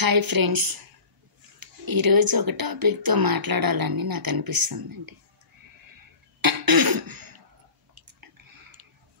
Hi friends, ఈరోజు ఒక టాపిక్తో మాట్లాడాలని నాకు అనిపిస్తుందండి.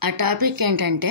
ఆ టాపిక్ ఏంటంటే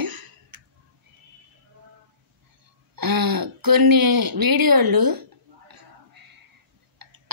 కొన్ని వీడియోలు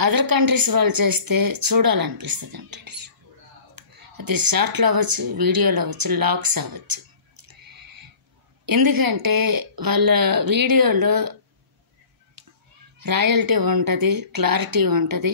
అదర్ కంట్రీస్ వాళ్ళు చేస్తే చూడాలనిపిస్తుంది అంటే, అది షార్ట్లు అవ్వచ్చు, వీడియోలు అవ్వచ్చు, లాగ్స్ అవ్వచ్చు. ఎందుకంటే వాళ్ళ వీడియోలో రాయల్టీ ఉంటుంది, క్లారిటీ ఉంటుంది.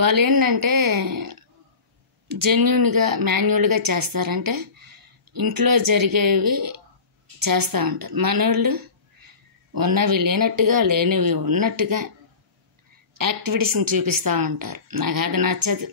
వాళ్ళు ఏంటంటే జెన్యున్గా మాన్యువల్గా చేస్తారంటే ఇంట్లో జరిగేవి చేస్తూ ఉంటారు. మనోళ్ళు ఉన్నవి లేనట్టుగా, లేనివి ఉన్నట్టుగా యాక్టివిటీస్ని చూపిస్తూ ఉంటారు. నాకు అది నచ్చదు.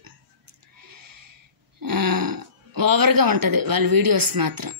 ఓవర్గా ఉంటుంది వాళ్ళ వీడియోస్ మాత్రం.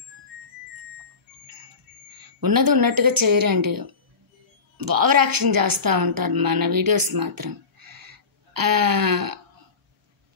ఉన్నది ఉన్నట్టుగా చేయరండి, ఓవర్ యాక్షన్ చేస్తూ ఉంటారు మన వీడియోస్ మాత్రం.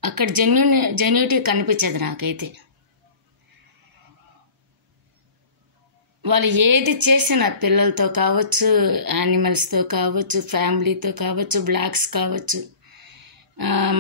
అక్కడ జెన్యూనిటీ కనిపించదు నాకైతే. వాళ్ళు ఏది చేసినా పిల్లలతో కావచ్చు, యానిమల్స్తో కావచ్చు, ఫ్యామిలీతో కావచ్చు, బ్లాగ్స్ కావచ్చు,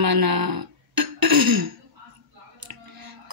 మన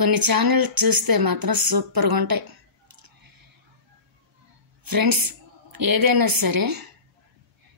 కొన్ని ఛానల్స్ చూస్తే మాత్రం సూపర్గా ఉంటాయి ఫ్రెండ్స్. ఏదైనా సరే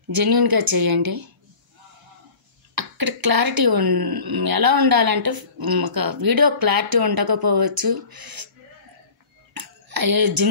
జెన్యున్గా చేయండి. అక్కడ క్లారిటీ ఎలా ఉండాలంటే, ఒక వీడియో క్లారిటీ ఉండకపోవచ్చు,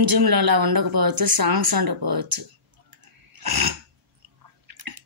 జిమ్లో అలా ఉండకపోవచ్చు, సాంగ్స్ ఉండకపోవచ్చు,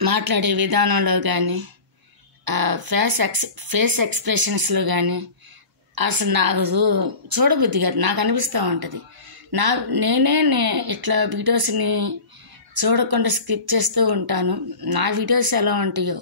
మాట్లాడే విధానంలో కానీ, ఫేస్ ఎక్స్ప్రెషన్స్లో కానీ అసలు నాకు చూడబుద్ధి కాదు. నాకు అనిపిస్తూ ఉంటుంది. నేనే ఇట్లా వీడియోస్ని చూడకుండా స్కిప్ చేస్తూ ఉంటాను. నా వీడియోస్ ఎలా ఉంటాయో,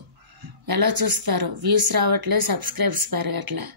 ఎలా చూస్తారో, వ్యూస్ రావట్లేదు, సబ్స్క్రైబ్స్ పెరగట్లే.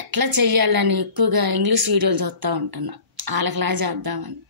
ఎట్లా చెయ్యాలని ఎక్కువగా ఇంగ్లీష్ వీడియోలు చూస్తూ ఉంటున్నా. వాళ్ళకిలా చేద్దామని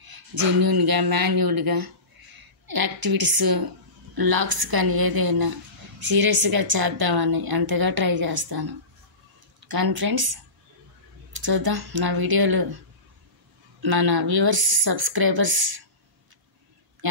జెన్యున్గా, మాన్యువల్గా యాక్టివిటీస్, లాగ్స్ కానీ ఏదైనా సీరియస్గా చేద్దామని అంతగా ట్రై చేస్తాను. కానీ ఫ్రెండ్స్, చూద్దాం నా వీడియోలు మన వ్యూవర్స్, సబ్స్క్రైబర్స్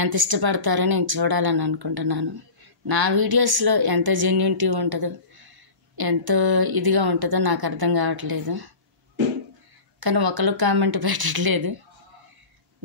ఎంత ఇష్టపడతారో నేను చూడాలని అనుకుంటున్నాను. నా వీడియోస్లో ఎంత జెన్యూనిటీ ఉంటుందో, ఎంతో ఇదిగా ఉంటుందో నాకు అర్థం కావట్లేదు. కానీ ఒకళ్ళు కామెంట్ పెట్టట్లేదు.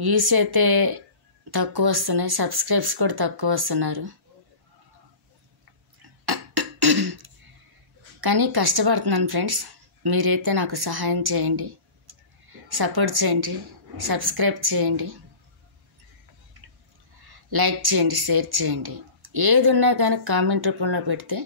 వ్యూస్ అయితే తక్కువ వస్తున్నాయి, సబ్స్క్రైబ్స్ కూడా తక్కువ వస్తున్నారు. కానీ కష్టపడుతున్నాను ఫ్రెండ్స్. మీరైతే నాకు సహాయం చేయండి, సపోర్ట్ చేయండి, సబ్స్క్రైబ్ చేయండి, లైక్ చేయండి, షేర్ చేయండి. ఏది ఉన్నా కానీ కామెంట్ రూపంలో పెడితే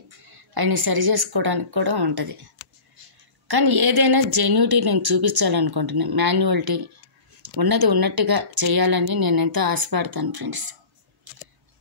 అన్ని సరి చేసుకోవడానికి కూడా ఉంటుంది. కానీ ఏదైనా జెన్యూనిటీ నేను చూపించాలనుకుంటున్నాను. మాన్యువల్టీ ఉన్నది ఉన్నట్టుగా చేయాలని నేను ఎంతో ఆశపడతాను ఫ్రెండ్స్.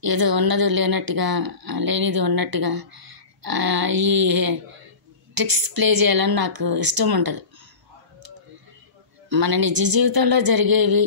ఏదో ఉన్నది లేనట్టుగా, లేనిది ఉన్నట్టుగా ఈ ట్రిక్స్ ప్లే చేయాలని నాకు ఇష్టం ఉండదు. మన నిజ జీవితంలో జరిగేవి,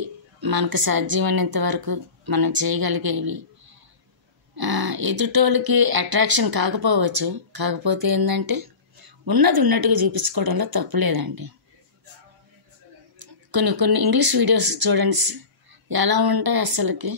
మనకు సాధ్యమైనంత వరకు మనం చేయగలిగేవి, ఎదుటోళ్ళకి అట్రాక్షన్ కాకపోవచ్చు. కాకపోతే ఏంటంటే ఉన్నది ఉన్నట్టుగా చూపించుకోవడంలో తప్పు లేదండి. కొన్ని ఇంగ్లీష్ వీడియోస్ చూడండి, ఎలా ఉంటాయి అసలుకి.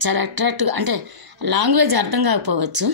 చాలా అట్రాక్టివ్గా, అంటే లాంగ్వేజ్ అర్థం కాకపోవచ్చు,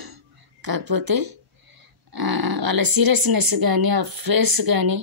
కాకపోతే వాళ్ళ సీరియస్నెస్ కానీ, ఆ ఫేస్ కానీ,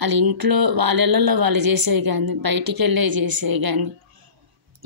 వాళ్ళ ఇంట్లో వాళ్ళ ఇళ్ళల్లో వాళ్ళు చేసేవి కానీ, బయటికి వెళ్ళే చేసేవి కానీ,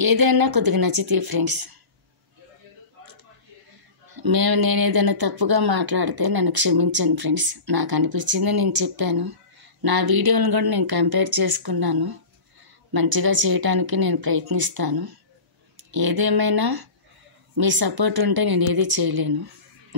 ఏదైనా కొద్దిగా నచ్చుతాయి ఫ్రెండ్స్. నేను ఏదైనా తప్పుగా మాట్లాడితే నన్ను క్షమించండి ఫ్రెండ్స్. నాకు అనిపించింది నేను చెప్పాను. నా వీడియోలను కూడా నేను కంపేర్ చేసుకున్నాను. మంచిగా చేయటానికి నేను ప్రయత్నిస్తాను. ఏదేమైనా మీ సపోర్ట్ ఉంటే నేను ఏది చేయలేను.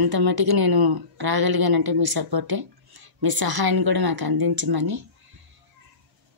ఇంత మటుకు నేను రాగలిగానంటే మీ సపోర్టే. మీ సహాయాన్ని కూడా నాకు అందించమని.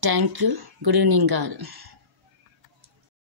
Thank you. Good evening all.